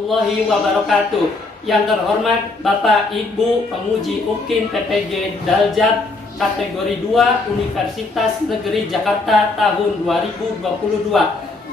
warahmatullahi wabarakatuh. Yang terhormat Bapak Ibu Penguji UKIN PPG Daljab kategori 2 Universitas Negeri Jakarta tahun 2022.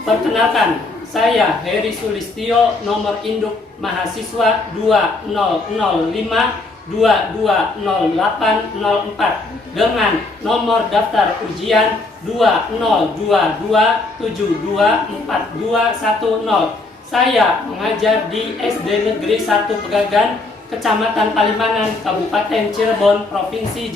Perkenalkan, saya Heri Sulistyo, nomor induk mahasiswa 2005-220804 dengan nomor daftar ujian 2022724210. Saya mengajar di SD Negeri 1 Pegagan, Kecamatan Palimanan, Kabupaten Cirebon, Provinsi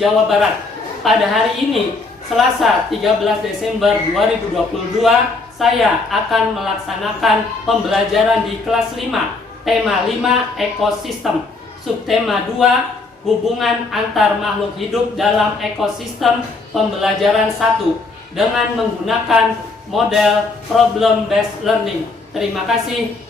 Jawa Barat. Pada hari ini, Selasa 13 Desember 2022, saya akan melaksanakan pembelajaran di kelas 5, tema 5 ekosistem, subtema 2 hubungan antar makhluk hidup dalam ekosistem, pembelajaran 1 dengan menggunakan model problem based learning. Terima kasih.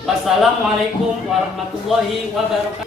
Wassalamualaikum warahmatullahi wabarakatuh.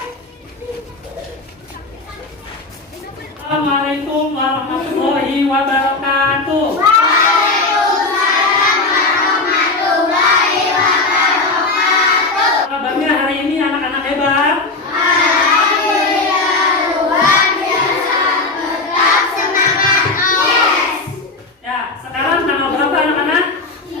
Assalamualaikum warahmatullahi wabarakatuh. Waalaikumsalam warahmatullahi wabarakatuh. Kabarnya hari ini anak-anak hebat? Alhamdulillah, luar biasa, tetap semangat. Yes. Ya, sekarang tanggal berapa anak-anak? 13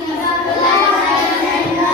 Desember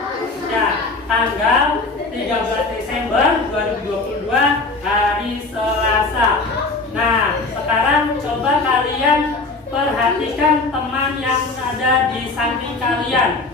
2022. Ya, tanggal 13 Desember 2022, hari Selasa. Nah, sekarang coba kalian perhatikan teman yang ada di samping kalian.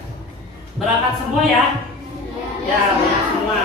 Berangkat semua ya? Ya, berangkat semua.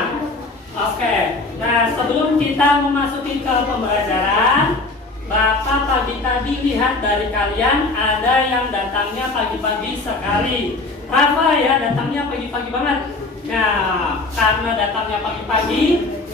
Oke. Nah, sebelum kita memasuki ke pembelajaran, Bapak pagi tadi lihat dari kalian ada yang datangnya pagi-pagi sekali. Rafa ya, datangnya pagi-pagi banget. Nah, karena datangnya pagi-pagi,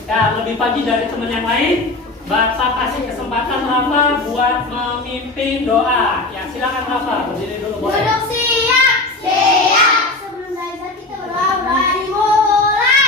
ya lebih pagi dari teman yang lain, Bapak kasih kesempatan Rafa buat memimpin doa. Ya, silakan Rafa, berdiri dulu boleh. Duduk siap, siap. Sebelum belajar kita berdoa dimulai.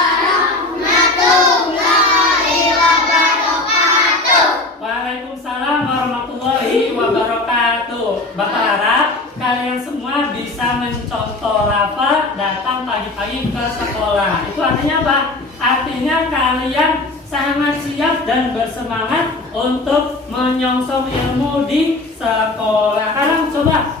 Waalaikumsalam warahmatullahi wabarakatuh. Bapak harap kalian semua bisa mencontoh Rafa datang pagi-pagi ke sekolah. Itu artinya apa? Artinya kalian sangat siap dan bersemangat untuk menyongsong ilmu di sekolah. Sekarang coba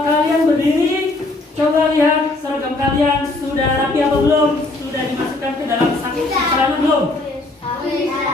kalian berdiri, coba lihat seragam kalian sudah rapi apa belum? Sudah dimasukkan ke dalam celana belum?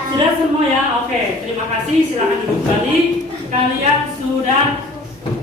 Sudah semua ya? Oke, terima kasih. Silakan duduk kembali. Kalian sudah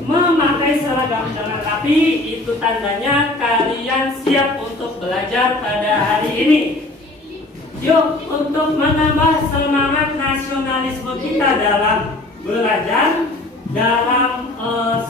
memakai seragam dengan rapi. Itu tandanya kalian siap untuk belajar pada hari ini. Yuk, untuk menambah semangat nasionalisme kita dalam belajar, dalam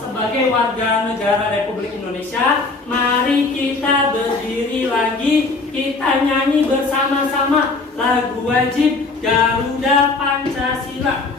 sebagai warga negara Republik Indonesia, mari kita berdiri lagi, kita nyanyi bersama-sama lagu wajib Garuda Pancasila.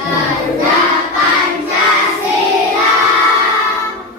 Garuda Pancasila,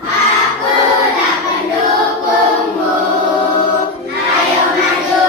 aku tak mendukungmu. Ayo maju,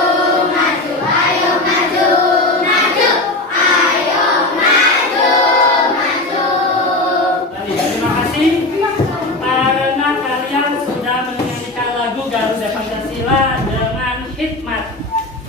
maju, ayo maju, maju, ayo maju, maju. Terima kasih karena kalian sudah menyanyikan lagu Garuda Pancasila dengan hikmat.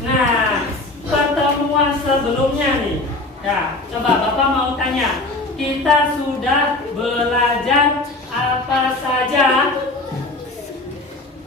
Nah, pertemuan sebelumnya nih, ya, coba Bapak mau tanya, kita sudah belajar apa saja?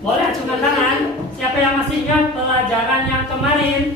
Boleh acungkan tangan. Siapa yang masih ingat pelajaran yang kemarin?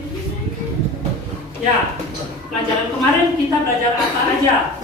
Ya, pelajaran kemarin kita belajar apa aja?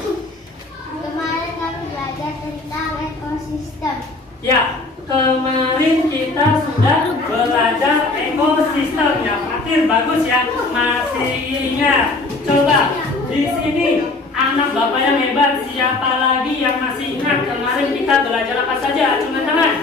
Kemarin kami belajar tentang ekosistem. Ya, kemarin kita sudah belajar ekosistem ya. traktir, bagus ya, masih ingat. Coba di sini anak bapak yang hebat, siapa lagi yang masih ingat kemarin kita belajar apa saja? Cuma tangan.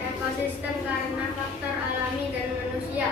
Ekosistem karena faktor alami dan manusia.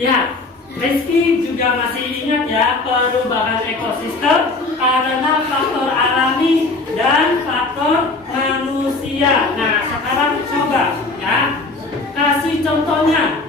Ya, Rizky juga masih ingat ya, perubahan ekosistem karena faktor alami dan faktor manusia. Nah, sekarang coba ya, kasih contohnya.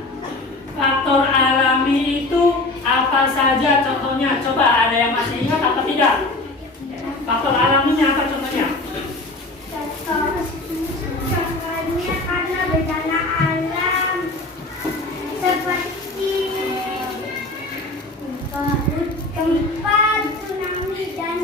Faktor alami itu apa saja contohnya? Coba ada yang masih ingat apa tidak? Faktor alaminya apa contohnya? Contohnya karena bencana alam seperti gempa, tsunami, dan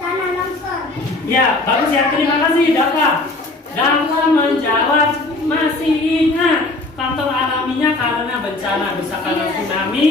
tanah longsor. Ya, bagus ya. Terima kasih, Dava. Dava menjawab masih ingat. Faktor alaminya karena bencana, bisa karena tsunami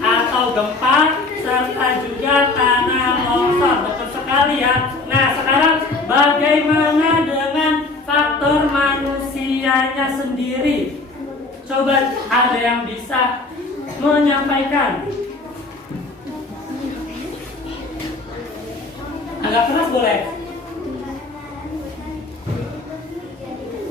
atau gempa, serta juga tanah longsor. Betul sekali ya. Nah, sekarang bagaimana dengan faktor manusianya sendiri? Coba ada yang bisa menyampaikan. Agak keras boleh.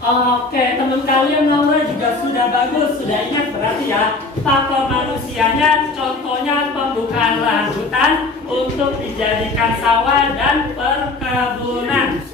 Oke, teman kalian Laura juga sudah bagus, sudah ingat berarti ya. Faktor manusianya contohnya pembukaan lahan hutan untuk dijadikan sawah dan perkebunan.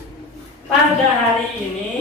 Pada hari ini,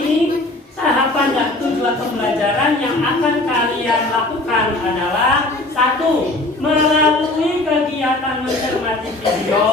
tahapan dan tujuan pembelajaran yang akan kalian lakukan adalah 1. Melalui kegiatan mencermati video,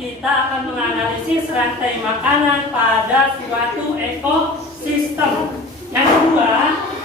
kita akan menganalisis rantai makanan pada suatu ekosistem. Yang kedua,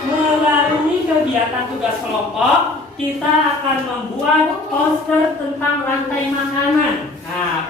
melalui kegiatan tugas kelompok, kita akan membuat poster tentang rantai makanan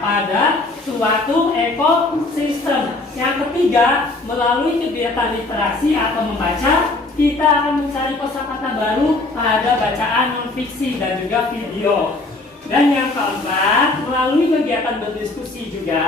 pada suatu ekosistem. Yang ketiga, melalui kegiatan literasi atau membaca, kita akan mencari kosakata baru pada bacaan non-fiksi dan juga video. Dan yang keempat, melalui kegiatan berdiskusi juga,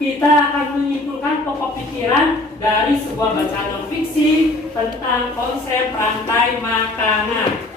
kita akan menyimpulkan pokok pikiran dari sebuah bacaan non-fiksi tentang konsep rantai makanan.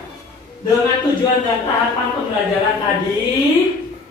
Dengan tujuan dan tahapan pembelajaran tadi,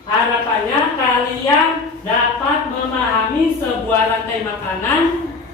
harapannya kalian dapat memahami sebuah rantai makanan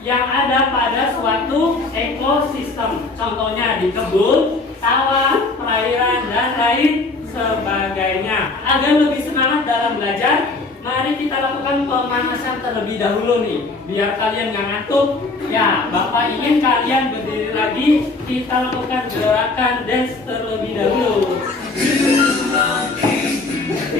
yang ada pada suatu ekosistem. Contohnya di kebun, sawah, perairan, dan lain sebagainya. Agar lebih semangat dalam belajar, mari kita lakukan pemanasan terlebih dahulu nih, biar kalian nggak ngantuk. Ya, Bapak ingin kalian berdiri lagi, kita lakukan gerakan dance terlebih dahulu.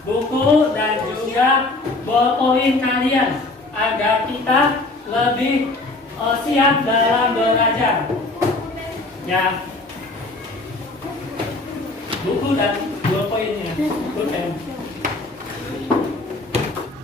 Buku dan juga ballpoint kalian agar kita lebih siap dalam belajar. Ya, buku dan ballpointnya.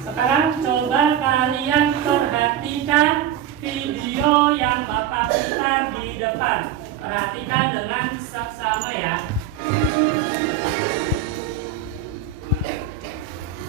Sekarang coba kalian perhatikan video yang Bapak putar di depan. Perhatikan dengan seksama ya.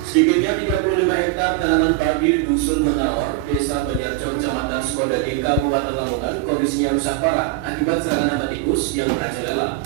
Sedikitnya 35 hektar tanaman padi di Dusun Menawar, Desa Banjarjo, Kecamatan Sukodadi, Kabupaten Lamongan, kondisinya rusak parah akibat serangan hama tikus yang merajalela.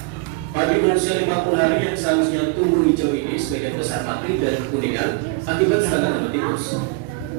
Padi berusia 50 hari yang seharusnya tumbuh hijau ini sebagian besar mati dan kekuningan akibat serangan hama tikus.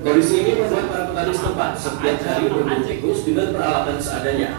Kondisi ini membuat para petani setempat setiap hari berburu tikus dengan peralatan seadanya.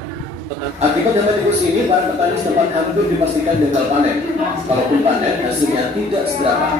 Akibat hama tikus ini, para petani setempat hampir dipastikan gagal panen. Kalaupun panen, hasilnya tidak seberapa.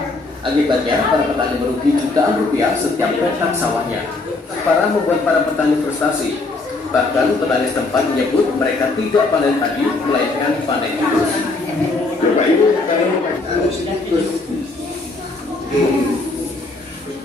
Akibatnya, para petani merugi jutaan rupiah setiap petak sawahnya. Parah membuat para petani frustasi. Bahkan petani setempat menyebut mereka tidak panen padi, melainkan panen tikus.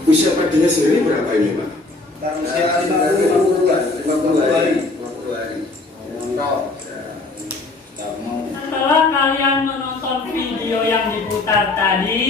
Usia paginya sendiri berapa ini, Pak? Usia 50 hari. Setelah kalian menonton video yang diputar tadi,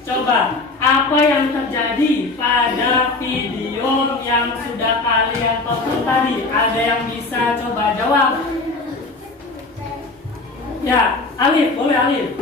coba apa yang terjadi pada video yang sudah kalian tonton tadi? Ada yang bisa coba jawab? Ya, Alif, boleh Alif.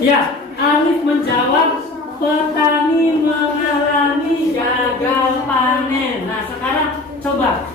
Ya, Alif menjawab petani mengalami gagal panen. Nah, sekarang coba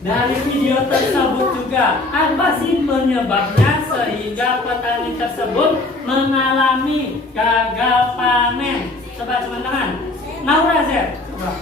dari video tersebut juga apa sih penyebabnya sehingga petani tersebut mengalami gagal panen? Coba teman-teman. Naura Zed, coba.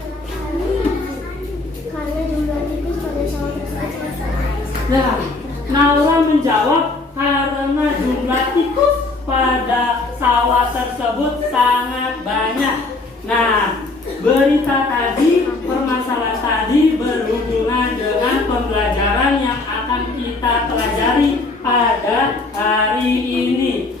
Karena jumlah tikus pada sawah tersebut. Nah, Naura menjawab karena jumlah tikus pada sawah tersebut sangat banyak. Nah, berita tadi, permasalahan tadi berhubungan dengan pembelajaran yang akan kita pelajari pada hari ini.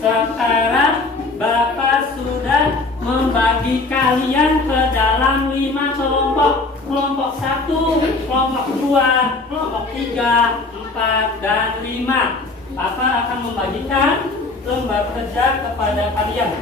Sekarang Bapak sudah membagi kalian ke dalam 5 kelompok. Kelompok 1, kelompok 2, kelompok 3, 4, dan 5. Bapak akan membagikan lembar kerja kepada kalian.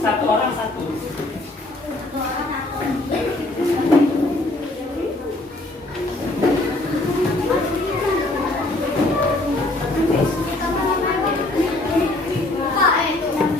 Satu orang satu.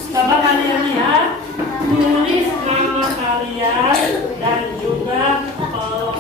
Coba kalian lihat, tulis nama kalian dan juga kelompok.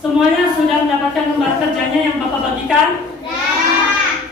Semuanya sudah mendapatkan lembar kerjanya yang Bapak bagikan?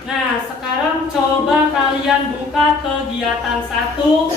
Nah, sekarang coba kalian buka kegiatan 1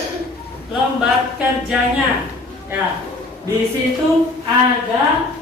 lembar kerjanya. Ya, di situ ada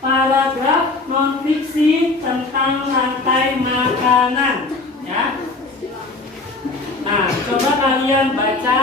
paragraf non-fiksi tentang rantai makanan. Ya. Nah, coba kalian baca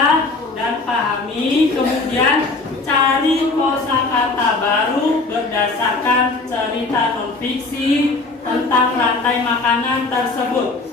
dan pahami, kemudian cari kosakata baru berdasarkan cerita non-fiksi tentang rantai makanan tersebut.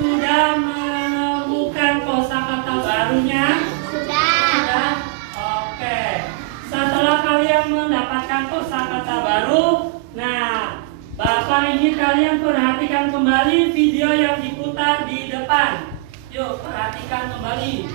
Sudah menemukan kosakata barunya? Sudah? Oke. Setelah kalian mendapatkan kosakata baru, nah, Bapak ingin kalian perhatikan kembali video yang diputar di depan. Yuk, perhatikan kembali.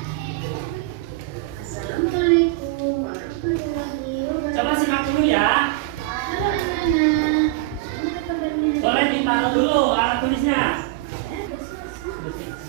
Assalamualaikum warahmatullahi wabarakatuh. Coba simak dulu ya. Halo anak-anak. Gimana kabarnya? Boleh ditaruh dulu alat tulisnya.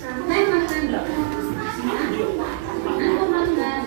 Sampai makan. Apa makan?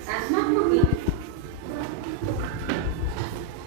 Sama makan.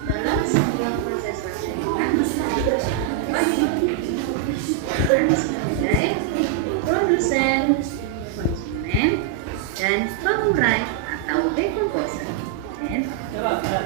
Dalam sebuah proses rasional, sebagai produsen, konsumen, dan pengurai atau dekomposer,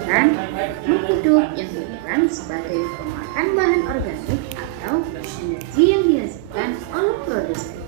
dan makhluk hidup yang berperan sebagai pemakan bahan organik atau energi yang dihasilkan oleh produsen.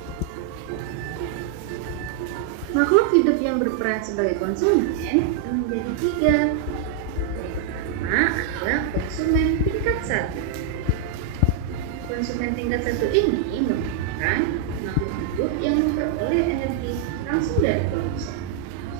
Makhluk hidup yang berperan sebagai konsumen menjadi 3. Yang pertama adalah konsumen tingkat 1. Konsumen tingkat 1 ini merupakan makhluk hidup yang memperoleh energi langsung dari produsen.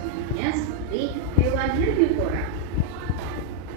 Contohnya seperti hewan herbivora.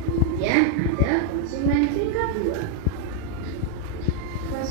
Kemudian ada konsumen tingkat 2.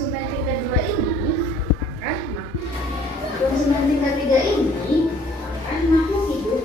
konsumen tingkat 2 ini akan konsumen tingkat 3 ini akan makhluk hidup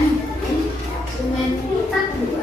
yang dari konsumen tingkat 2.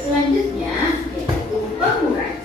Selanjutnya yaitu pengurai.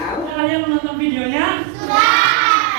Kalian menonton videonya?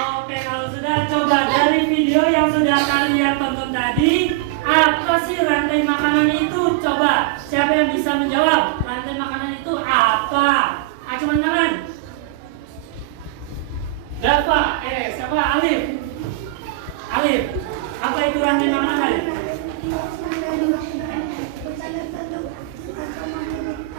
Oke, kalau sudah, coba dari video yang sudah kalian tonton tadi, apa sih rantai makanan itu? Coba, siapa yang bisa menjawab? Rantai makanan itu apa? Acungan tangan. Dafa, siapa? Alif. Alif, apa itu rantai makanan, Alif?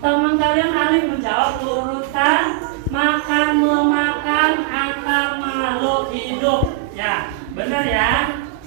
Teman kalian Alif menjawab urutan makan memakan antar makhluk hidup. Ya, benar ya.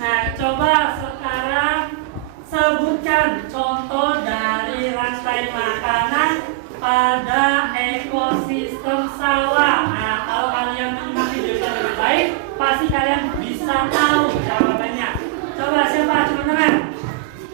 Nah, coba sekarang sebutkan contoh dari rantai makanan pada ekosistem sawah. Nah, kalau kalian menyimak videonya lebih baik, pasti kalian bisa tahu jawabannya. Coba siapa? Coba tangan.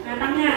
Ngantangnya.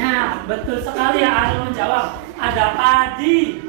Nah, betul sekali ya, Arul menjawab. Ada padi,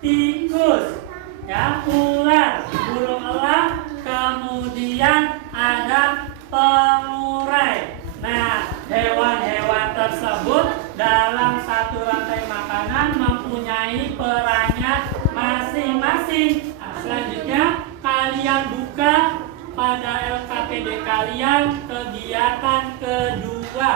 tikus, ya, ular, burung elang, kemudian ada pengurai. Nah, hewan-hewan tersebut dalam satu rantai makanan mempunyai perannya masing-masing. Nah, selanjutnya kalian buka pada LKPD kalian kegiatan kedua.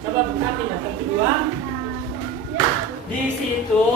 Coba buka kegiatan kedua. Di situ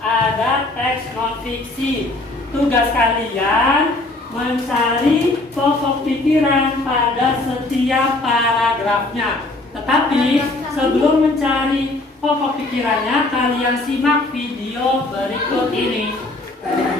ada teks non fiksi. Tugas kalian mencari pokok pikiran pada setiap paragrafnya. Tetapi sebelum mencari pokok pikirannya, kalian simak video berikut ini.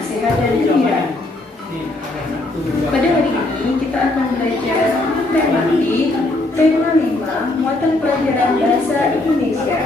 Sehat dan gembira. Pada hari ini kita akan belajar tematik tema 5 muatan pelajaran bahasa Indonesia.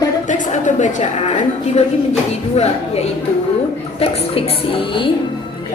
Pada teks atau bacaan dibagi menjadi dua, yaitu teks fiksi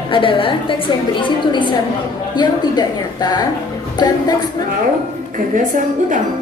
adalah teks yang berisi tulisan yang tidak nyata dan teks atau gagasan utama.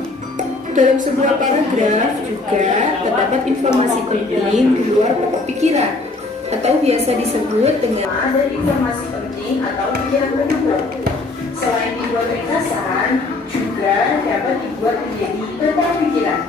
Dalam sebuah paragraf juga terdapat informasi penting di luar pokok pikiran atau biasa disebut dengan ada informasi penting atau pikiran pendukung. Selain dibuat ringkasan, juga dapat dibuat menjadi peta pikiran.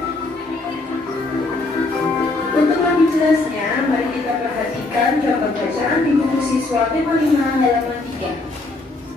Untuk lebih jelasnya, mari kita perhatikan contoh bacaan di buku siswa tema 5 halaman 3.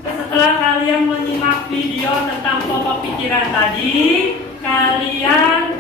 Setelah kalian menyimak video tentang pokok pikiran tadi, kalian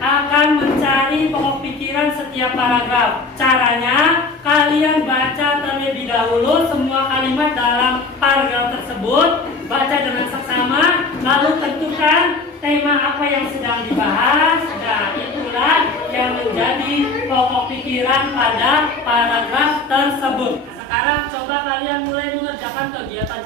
akan mencari pokok pikiran setiap paragraf. Caranya, kalian baca terlebih dahulu semua kalimat dalam paragraf tersebut, baca dengan seksama, lalu tentukan tema apa yang sedang dibahas. Nah, itulah yang menjadi pokok pikiran pada paragraf tersebut. Sekarang coba kalian mulai mengerjakan kegiatan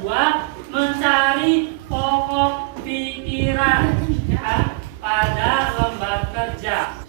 2, mencari pokok pikiran ya, pada lembar kerja.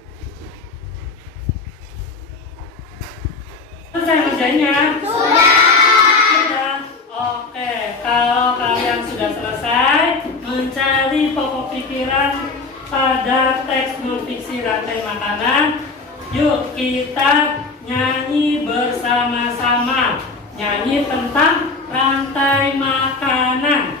Selesai ngerjainnya? Sudah. Oke, kalau kalian sudah selesai mencari pokok pikiran pada teks non fiksi rantai makanan, yuk kita nyanyi bersama-sama. Nyanyi tentang rantai makanan.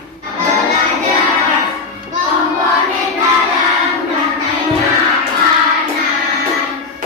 Komponen dalam rantai makanan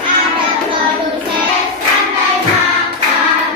ada produsen rantai makanan.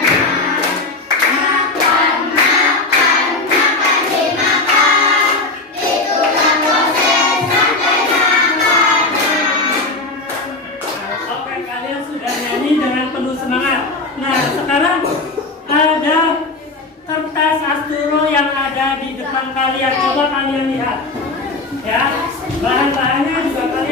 Makan dimakan, itulah proses rantai makanan. Oke, kalian sudah nyanyi dengan penuh semangat. Nah, sekarang ada kertas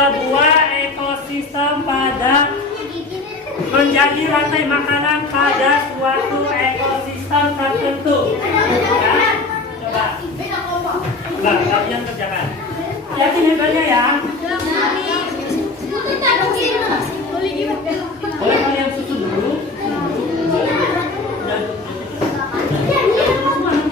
sebuah ekosistem pada menjadi rantai makanan pada suatu ekosistem tertentu. Ya, coba kalian kerjakan. Yakin hebatnya ya? Boleh kalian susun dulu.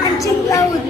Anjing laut.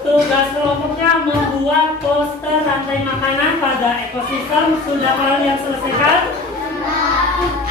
Tugas kelompoknya membuat poster rantai makanan pada ekosistem. Sudah kalian selesaikan?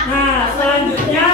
Nah, selanjutnya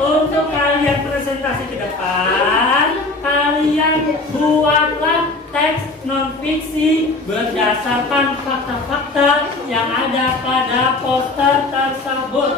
untuk kalian presentasi ke depan, kalian buatlah teks non-fiksi berdasarkan fakta-fakta yang ada pada poster tersebut.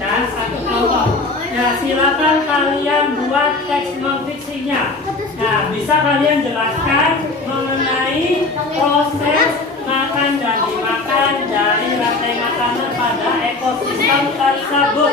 Dan satu kelompok. Ya, silakan kalian buat teks non-fiksinya. Nah, bisa kalian jelaskan mengenai proses makan dan dimakan dari rantai makanan pada ekosistem tersebut.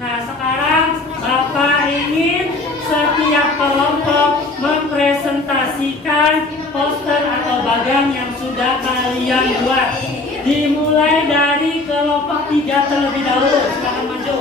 Nah, sekarang Bapak ingin setiap kelompok mempresentasikan poster atau bagan yang sudah kalian buat. Dimulai dari kelompok 3 terlebih dahulu. Silakan maju.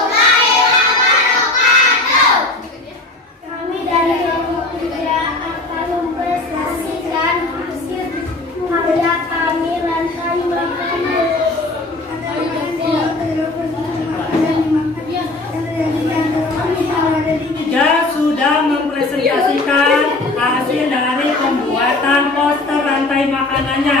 rantai makanannya.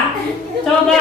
Coba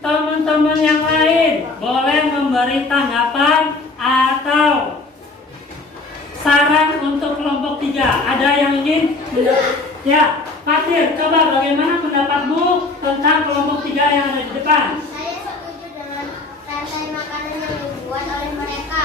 teman-teman yang lain boleh memberi tanggapan atau saran untuk kelompok 3. Ada yang ingin? Ya, Fatir, coba bagaimana pendapatmu tentang kelompok 3 yang ada di depan? Saya setuju dengan rantai makanan yang dibuat oleh mereka.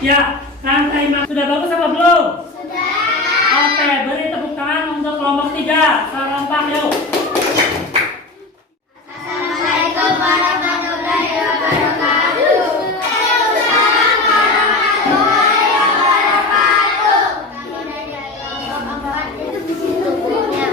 Ya, rantai makanan sudah bagus apa belum? Sudah. Oke, beri tepuk tangan untuk kelompok 3. Serempak yuk. Assalamualaikum warahmatullahi wabarakatuh. Waalaikumsalam warahmatullahi wabarakatuh. Kami dari kelompok 4 sesungguhnya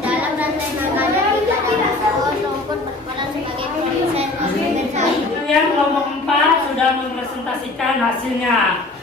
dalam rantai makanan kita dapat tahu rumput berperan sebagai produsen organisasi. Kalian kelompok 4 sudah mempresentasikan hasilnya.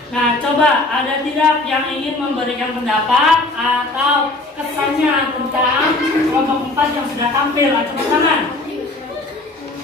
Nah, coba ada tidak yang ingin memberikan pendapat atau kesannya tentang kelompok 4 yang sudah tampil? Coba tangan.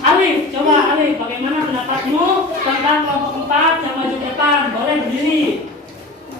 Alif, coba Alif, bagaimana pendapatmu tentang kelompok 4 yang maju ke depan? Boleh berdiri.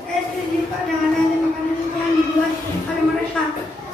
Saya setuju Pak dengan rantai makanan yang dibuat oleh mereka.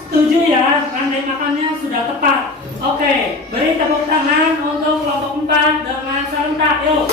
Setuju ya, rantai makannya sudah tepat. Oke, beri tepuk tangan untuk kelompok 4 dengan serentak. Yuk,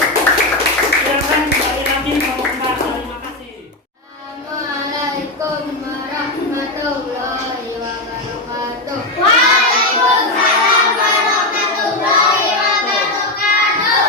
silakan kembali lagi kelompok 4. Terima kasih. Assalamualaikum warahmatullahi wabarakatuh. Waalaikumsalam warahmatullahi wabarakatuh.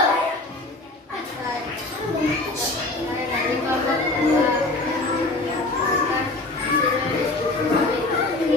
Saya dari kelompok 2 menyampaikan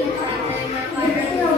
rantai makanan yang disampaikan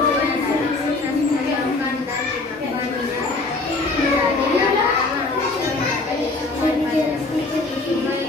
dan menjadi antara manusia yang ada di sungai.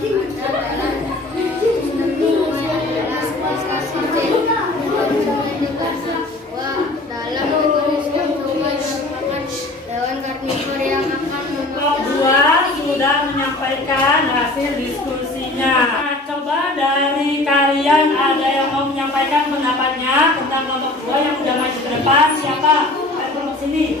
Kelompok 2 sudah menyampaikan hasil diskusinya. Nah, coba dari kalian ada yang mau menyampaikan pendapatnya tentang kelompok 2 yang sudah maju ke depan? Siapa? Ayo kelompok sini.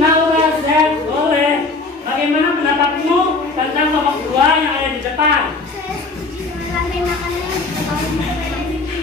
Naura Z, boleh. Bagaimana pendapatmu tentang kelompok 2 yang ada di depan?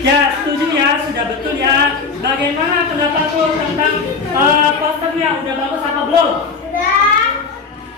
Ya, setuju ya, sudah betul ya. Bagaimana pendapatmu tentang posternya? Udah bagus apa belum?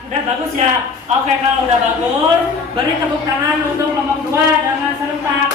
Udah bagus ya? Oke, kalau udah bagus, beri tepuk tangan untuk kelompok 2 dengan serentak.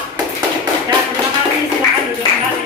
Ya, terima kasih. Silakan duduk kembali.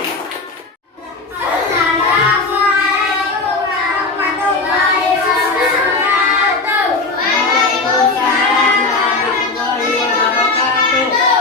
Assalamualaikum warahmatullahi wabarakatuh. Waalaikumsalam warahmatullahi wabarakatuh.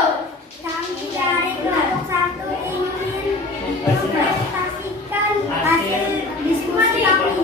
Kami dari kelompok 1 ingin mempresentasikan hasil diskusi kami.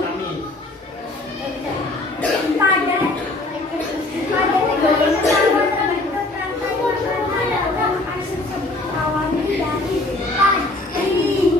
Pada negara pertama terbentuk rantai makanan dalam kasus awalnya dari padi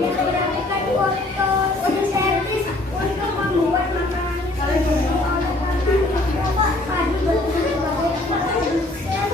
yang melakukan fotosintesis untuk membuat makanan sesuai oleh karena padi berfungsi sebagai produsen,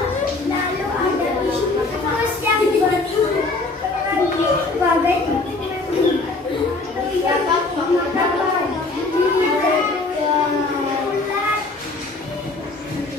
lalu ada tikus yang berfungsi sebagai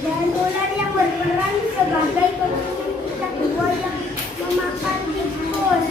dan ular yang berperan sebagai pemimpin kedua yang memakan tikus,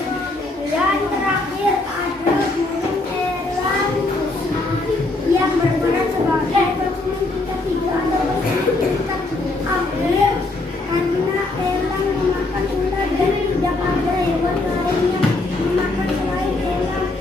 dan terakhir ada burung elang yang berperan sebagai pemimpin ketiga atau pemimpin terakhir karena elang memakan ular dan tidak ada hewan lain yang memakan selain elang.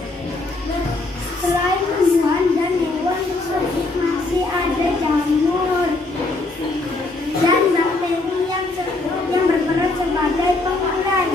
Selain tumbuhan dan hewan tersebut masih ada jamur dan bakteri yang berperan sebagai pengular.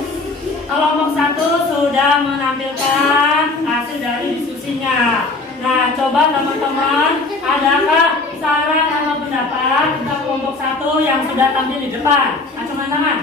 Kelompok 1 sudah menampilkan hasil dari diskusinya. Nah, coba teman-teman, adakah saran atau pendapat tentang kelompok 1 yang sudah tampil di depan? Acungkan tangan.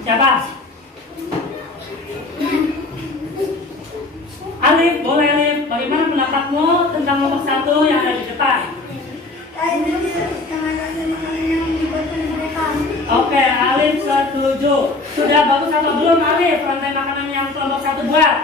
Siapa? Alif, boleh Alif. Bagaimana pendapatmu tentang kelompok 1 yang ada di depan? Saya setuju dengan rantai makanan yang dibuat oleh mereka. Oke, Alif menuju. Sudah bagus atau belum Alif? Rantai makanan yang kelompok 1 buat?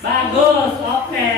Bagus, oke.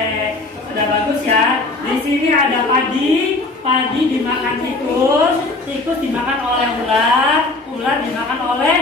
Sudah bagus ya. Di sini ada padi, padi dimakan tikus, tikus dimakan oleh ular, ular dimakan oleh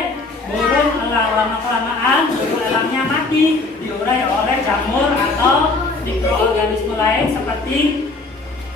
burung elang. Lama-kelamaan burung elangnya mati, diurai oleh jamur atau mikroorganisme lain seperti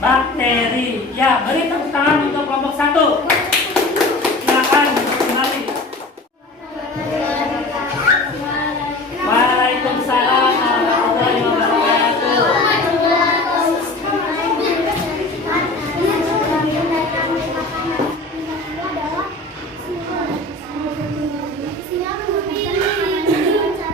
bakteri. Ya, beri tepuk tangan untuk kelompok 1. Silakan duduk kembali. Waalaikumsalam warahmatullahi wabarakatuh.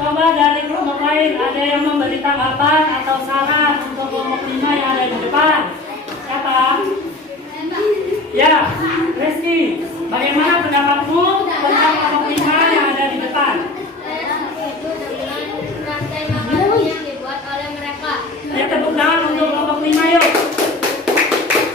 Coba dari kelompok lain ada yang memberi tanggapan atau saran untuk kelompok 5 yang ada di depan. Siapa? Ya, Reski. Bagaimana pendapatmu tentang kelompok 5 yang ada di depan? Saya setuju dengan rantai makanan yang dibuat oleh mereka. Ya, tepuk tangan untuk kelompok 5 yuk.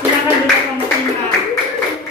Silakan duduk kelompok 5.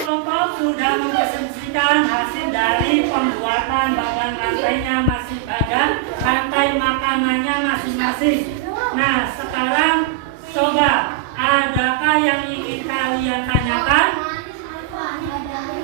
Kelompok sudah mempresentasikan hasil dari pembuatan bahkan rantainya masih pada rantai makanannya masing-masing. Nah, sekarang coba adakah yang ingin kalian tanyakan?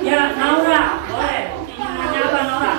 Ya, Naura, boleh. Ingin nanya apa, Naura?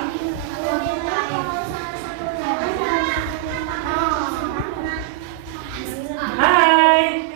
Hai.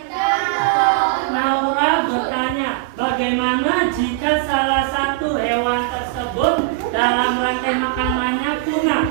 Naura bertanya, bagaimana jika salah satu hewan tersebut dalam rantai makanannya punah?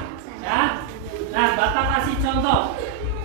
Ya. Nah, Bapak kasih contoh.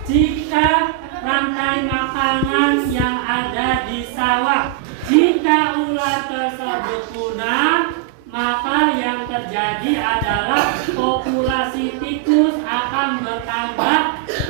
Jika rantai makanan yang ada di sawah, jika ular tersebut punah, maka yang terjadi adalah populasi tikus akan bertambah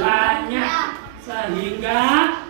banyak, sehingga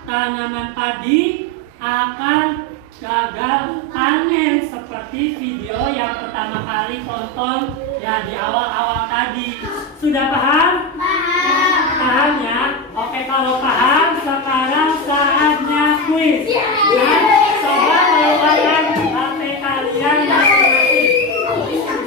tanaman padi akan gagal panen seperti video yang pertama kali tonton ya di awal-awal tadi. Sudah paham? Paham ya? Oke, kalau paham, sekarang saatnya kuis. Nah, coba keluarkan HP kalian masing-masing.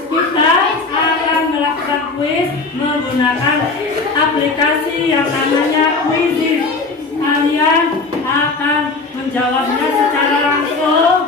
Kita akan melakukan kuis menggunakan aplikasi yang namanya Quizizz. Kalian akan menjawabnya secara langsung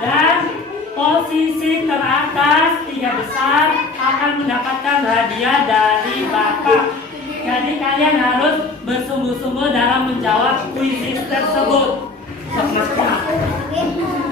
dan posisi teratas 3 besar akan mendapatkan hadiah dari Bapak. Jadi kalian harus bersungguh-sungguh dalam menjawab Quizizz tersebut. Sok masuk.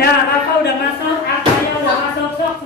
Ya, Kakak udah masuk, Akaya udah masuk, sok.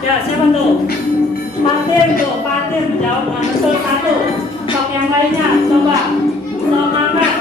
Ya, siapa tuh? Patir menjawab dengan betul 1. Sok yang lainnya, coba semangat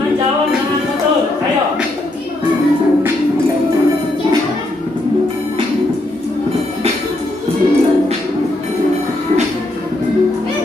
menjawab dengan betul. Ayo.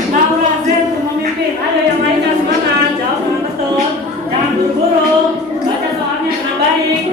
Naura Z memimpin. Ayo yang lainnya semangat, jawab dengan betul. Jangan buru-buru, baca soalnya dengan baik.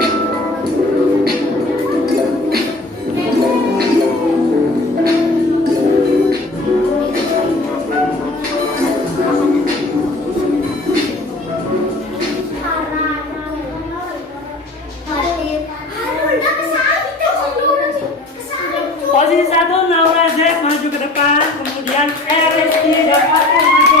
Posisi 1 Naura Z maju ke depan, kemudian Rizky dan Fatir maju.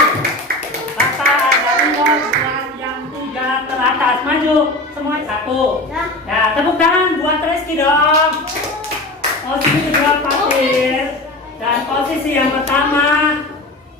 Bapak ada nomor yang 3 teratas maju, semua 1. Ya, tepuk tangan buat Rizky dong. Posisi kedua Fatir dan posisi yang pertama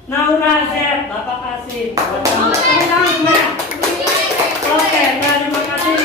Naura Z. Bapak kasih. Tepuk tangan semuanya. Oke, terima kasih.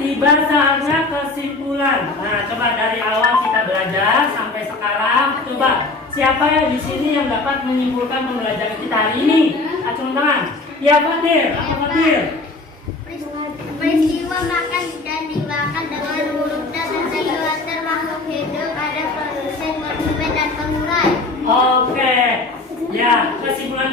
Tiba saatnya kesimpulan. Nah, coba dari awal kita belajar sampai sekarang. Coba siapa ya di sini yang dapat menyimpulkan pembelajaran kita hari ini? Acung tangan. Ya, Fatir. Apa Fatir? Peristiwa makan dan dimakan dengan huruf dan sayuran termakan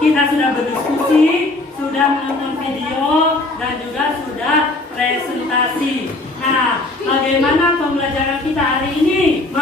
kita sudah berdiskusi, sudah menonton video, dan juga sudah presentasi. Nah, bagaimana pembelajaran kita hari ini?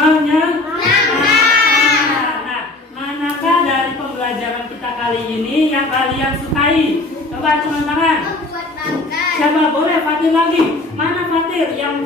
Manakah dari pembelajaran kita kali ini yang kalian sukai? Coba acungkan tangan. Membuat makan. Siapa boleh Fatir lagi? Mana Fatir yang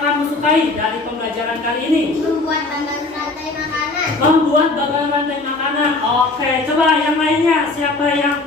kamu sukai dari pembelajaran kali ini? Membuat bagan rantai makanan. Membuat bagan rantai makanan. Oke, coba yang lainnya siapa yang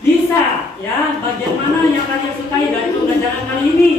bisa ya? Bagian mana yang kalian sukai dari pembelajaran kali ini?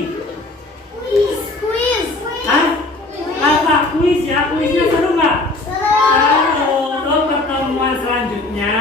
Kuis. Hah? Apa kuis ya? Kuisnya seru nggak? Seru. Untuk pertemuan selanjutnya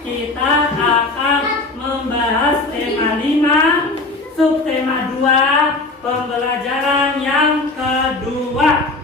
kita akan membahas tema 5, subtema 2, pembelajaran yang kedua.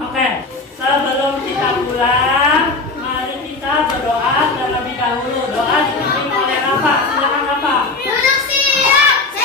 Oke, sebelum kita pulang, mari kita berdoa terlebih dahulu. Doa dipimpin oleh Rafa. Silakan Rafa. Duduk siap.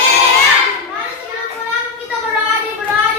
Mari sebelum pulang kita berdoa dimulai.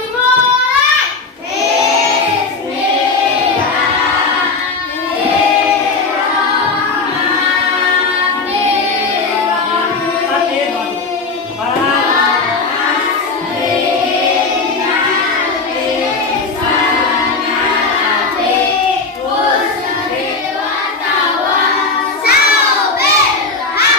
Fatir,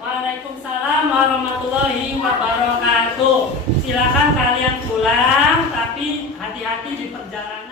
Waalaikumsalam warahmatullahi wabarakatuh. Silakan kalian pulang, tapi hati-hati di perjalanan.